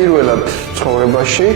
პირველად ცხოვრებაში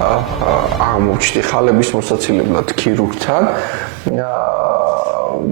აღმოჩნდი ხალების მოსაცილებლად ქირურგთან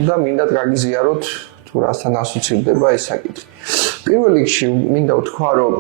და მინდათ გაგიზიაროთ თუ რასთან ასოცირდება ეს საკითხი. პირველ რიგში მინდა ვთქვა, რომ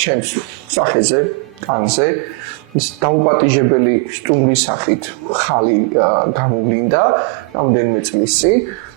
ჩემს სახეზე, კანზე ის დაუპატიჟებელი სტუმრის სახით ხალი გამოვლინდა რამდენიმე წლის წინ,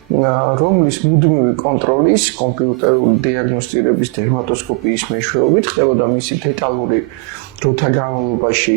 რომლის მუდმივი კონტროლის, კომპიუტერული დიაგნოსტირების, დერმატოსკოპიის მეშვეობით ხდებოდა მისი დეტალური დროთა განმავლობაში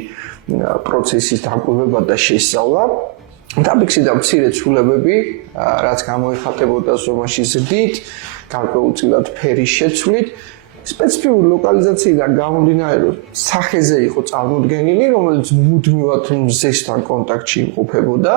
პროცესის დაკვირვება და შესწავლა. დაფიქსირდა მცირე ცვლილებები, რაც გამოიხატებოდა ზომაში ზრდით, გარკვეულწილად ფერის შეცვლით. სპეციფიკური ლოკალიზაციიდან გამომდინარე, რომ სახეზე იყო წარმოდგენილი, რომელიც მუდმივად მზესთან კონტაქტში იმყოფებოდა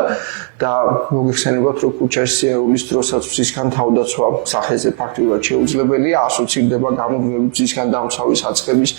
და მოგეხსენებათ, რომ ქუჩაში სიარულის დროსაც მზისგან თავდაცვა სახეზე ფაქტიურად შეუძლებელია, ასოცირდება გამუდმებით მზისგან დამცავი საწყების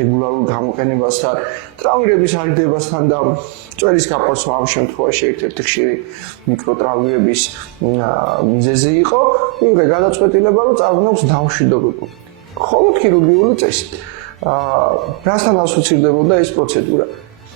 რეგულარულ გამოყენებასთან, ტრავმირების აღიდებასთან და წვერის გაფასვა ამ შემთხვევაში ერთ-ერთი ხშირი მიკროტრავმირების მიზეზი იყო. მივიღე გადაწყვეტილება, რომ წარმონაქვს დამშვიდობებული. ხოლო ქირურგიული წესით. რასთან ასოცირდებოდა ეს პროცედურა?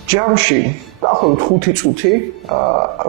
ჯამში დაახლოებით 5 წუთი,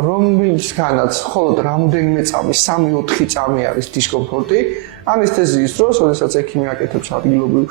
რომელთანაც მხოლოდ რამდენიმე წამი, 3-4 წამი არის დისკომფორტი. ანესთეზიის დროს, როდესაც ექიმი აკეთებს ადგილობრივ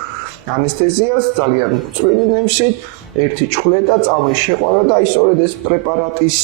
ანესთეზიას, ძალიან წვრილი ნემსით, ერთი ჩხვლეტა, წამის შეყვანა და აი სწორედ ეს პრეპარატის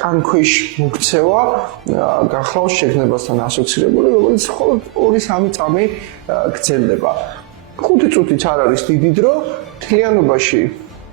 კანქვეშ მოქცევა გახლავს შეგნებასთან ასოცირებული, რომელიც მხოლოდ 2-3 წამი გრძელდება. 5 წუთიც არ არის დიდი დრო, მთლიანობაში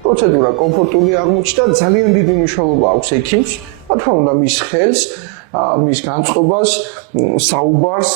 პროცედურა კომფორტული აღმოჩნდა, ძალიან დიდი მნიშვნელობა აქვს ექიმს, რა თქმა უნდა მის ხელს, მის განწყობას, საუბარს,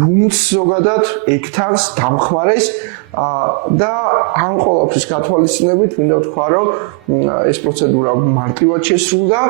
გუნდს ზოგადად, ექთანს, დამხმარეს და ამ ყოველთვის გათვალისწინებით მინდა ვთქვა, რომ ეს პროცედურა მარტივად შესრულდა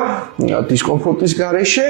დისკომფორტის გარეშე.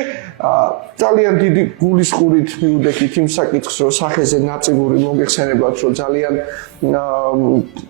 ძალიან დიდი გულისყურით მივდექით იმ საკითხს, რომ სახეზე ნაწილური მოგეხსენებათ, რომ ძალიან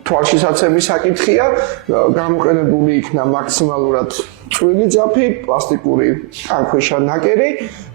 თვალშისაცემი საკითხია, გამოყენებული იქნა მაქსიმალურად წვრილი ძაფი, პლასტიკური კანქვეშა ნაკერი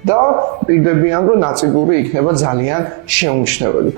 და პირდებიან, რომ ნაწილური იქნება ძალიან შეუმჩნეველი.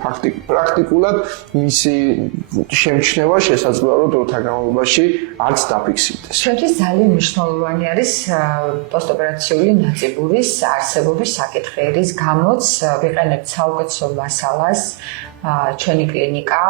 პრაქტიკულად მისი შემჩნევა შესაძლოა, რომ დროთა განმავლობაში არც დაფიქსირდეს. ჩვენთვის ძალიან მნიშვნელოვანი არის პოსტოპერაციული ნაწიბურის არსებობის საკითხი, რის გამოც ვიყენებთ საუკეთესო მასალას. ჩვენი კლინიკა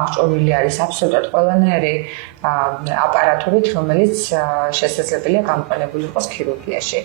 აღჭურვილი არის აბსოლუტურად ყველანაირი აპარატურით, რომელიც შესაძლებელია გამოყენებული იყოს ქირურგიაში.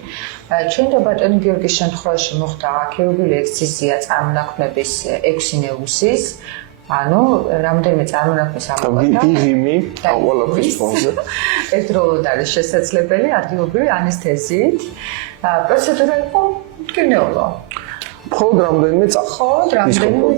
ჩვენ და ბატონი გიორგის შემთხვევაში მოხდა ქირურგიული ექსციზია წარმონაქმნების 6 ნეუსის, ანუ რამდენიმე წარმონაქმნის ამოკვეთა. ვიღიმი ყოველთვის ფონზე. ერთდროულად არის შესაძლებელი ადგილობრივი ანესთეზიით. პროცედურა იყო მტკივნეულო. მხოლოდ რამდენიმე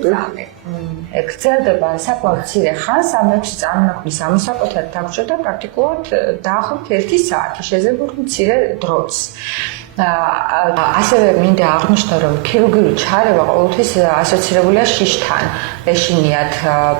წამი. გრძელდება საკმაოდ მცირე ხანს, ამ 6 წარმონაქმნის ამოსაკვეთად დაგჭირდა პრაქტიკულად დაახლოებით 1 საათი, შეძლებულ მცირე დროც. ასევე მინდა აღნიშნო, რომ ქირურგიული ჩარევა ყოველთვის ასოცირებულია შიშთან. ეშინიათ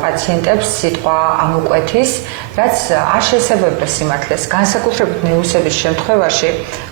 პაციენტებს სიტყვა ამოკვეთის, რაც არ შესაბამება სიმართლეს. განსაკუთრებით ნეუსების შემთხვევაში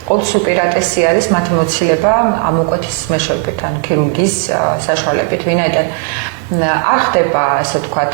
ყოველთვის უპირატესი არის მათი მოცილება ამოკვეთის მეშვეობით, ან ქირურგიის საშუალებით, ვინაიდან არ ხდება, ასე ვთქვათ,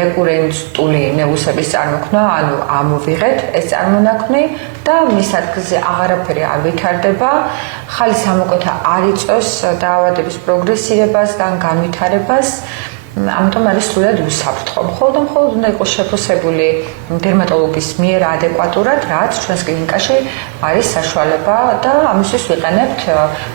რეკურენტული ნეუსების წარმოქმნა, ანუ ამოვიღეთ ეს წარმონაქმნი და მის ადგილზე აღარაფერი არ ვითარდება, ხალის ამოკვეთა არ იწვევს დაავადების პროგრესირებას და განვითარებას. ამიტომ არის სრულად უსაფრთხო. მხოლოდ უნდა იყოს შეფასებული დერმატოლოგის მიერ ადეკვატურად, რაც ჩვენს კლინიკაში არის საშუალება და ამისთვის ვიყენებთ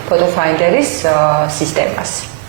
ფოტოფაინდერის სისტემას.